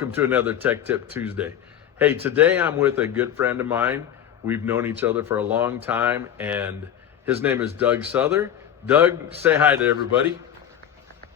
Welcome to another Tech Tip Tuesday. Hey, today I'm with a good friend of mine. We've known each other for a long time, and his name is Doug Souther. Doug, say hi to everybody.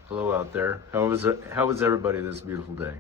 Hello out there. How was everybody this beautiful day?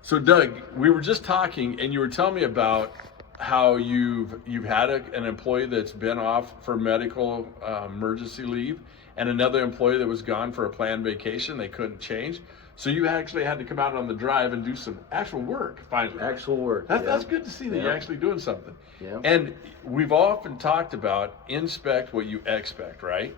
So Doug, we were just talking and you were telling me about how you've had an employee that's been off for medical emergency leave and another employee that was gone for a planned vacation they couldn't change. So you actually had to come out on the drive and do some actual work finally. Actual work. That's good to see that you're actually doing something. Yeah. And we've often talked about inspect what you expect, right?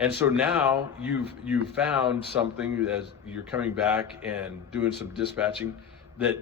And so now you've found something as you're coming back and doing some dispatching that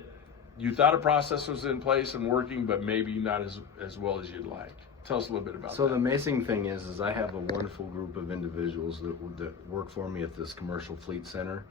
you thought a process was in place and working, but maybe not as well as you'd like. Tell us a little bit about that. So the amazing thing is I have a wonderful group of individuals that work for me at this commercial fleet center.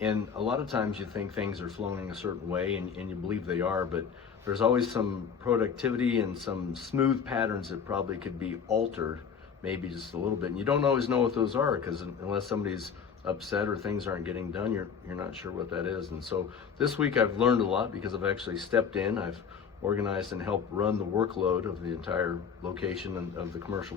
And a lot of times you think things are flowing a certain way and you believe they are, but there's always some productivity and some smooth patterns that probably could be altered, maybe just a little bit. And you don't always know what those are, because unless somebody's upset or things aren't getting done, you're not sure what that is. And so this week I've learned a lot because I've actually stepped in. I've organized and helped run the workload of the entire location of the commercial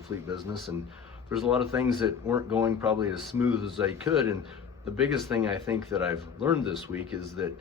fleet business. And there's a lot of things that weren't going probably as smooth as they could. And the biggest thing I think that I've learned this week is that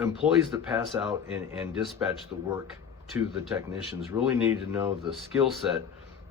employees that pass out and dispatch the work to the technicians really need to know the skill set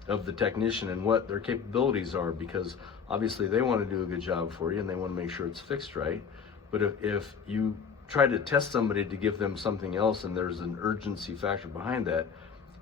of the technician and what their capabilities are, because obviously they want to do a good job for you and they want to make sure it's fixed right. But if you try to test somebody to give them something else and there's an urgency factor behind that,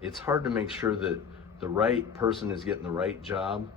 it's hard to make sure that the right person is getting the right job.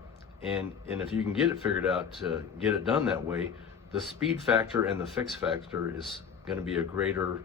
And if you can get it figured out to get it done that way, the speed factor and the fix factor is going to be a greater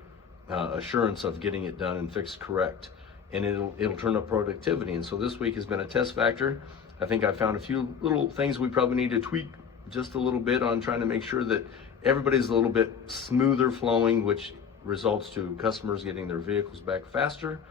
assurance of getting it done and fixed correct. And it'll turn up productivity. And so this week has been a test factor. I think I found a few little things we probably need to tweak just a little bit on, trying to make sure that everybody's a little bit smoother flowing, which results to customers getting their vehicles back faster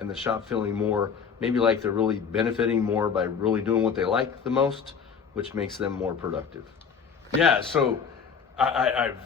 and the shop feeling more, maybe like they're really benefiting more by really doing what they like the most, which makes them more productive. Yeah, so I've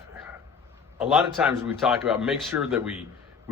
a lot of times we talk about make sure that we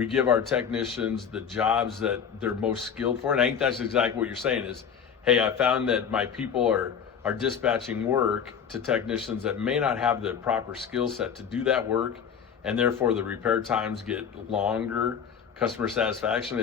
give our technicians the jobs that they're most skilled for. And I think that's exactly what you're saying is, hey, I found that my people are dispatching work to technicians that may not have the proper skill set to do that work, and therefore the repair times get longer, customer satisfaction.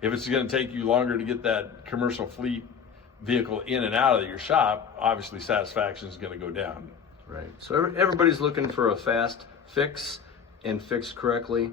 If it's going to take you longer to get that commercial fleet vehicle in and out of your shop, obviously satisfaction is going to go down. Right. So everybody's looking for a fast fix and fix correctly.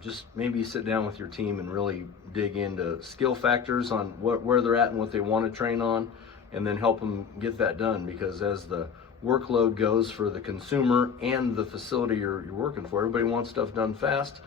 Just maybe sit down with your team and really dig into skill factors on where they're at and what they want to train on, and then help them get that done. Because as the workload goes for the consumer and the facility you're working for, everybody wants stuff done fast.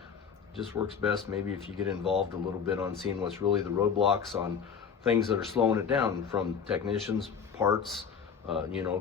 It just works best maybe if you get involved a little bit on seeing what's really the roadblocks on things that are slowing it down, from technicians, parts,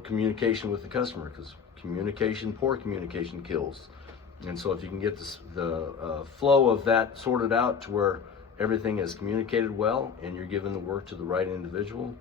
communication with the customer, because poor communication kills. And so if you can get the flow of that sorted out to where everything is communicated well and you're giving the work to the right individual,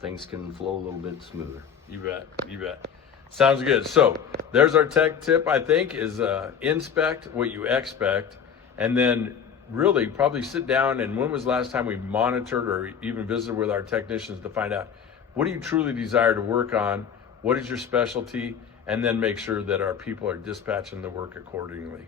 things can flow a little bit smoother. You bet. Sounds good. So there's our tech tip, I think, is inspect what you expect, and then really probably sit down and when was the last time we monitored or even visited with our technicians to find out what do you truly desire to work on, what is your specialty, and then make sure that our people are dispatching the work accordingly.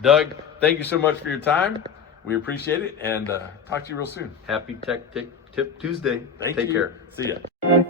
Doug, thank you so much for your time. We appreciate it, and talk to you real soon. Happy Tech Tip Tuesday. Take care. See ya.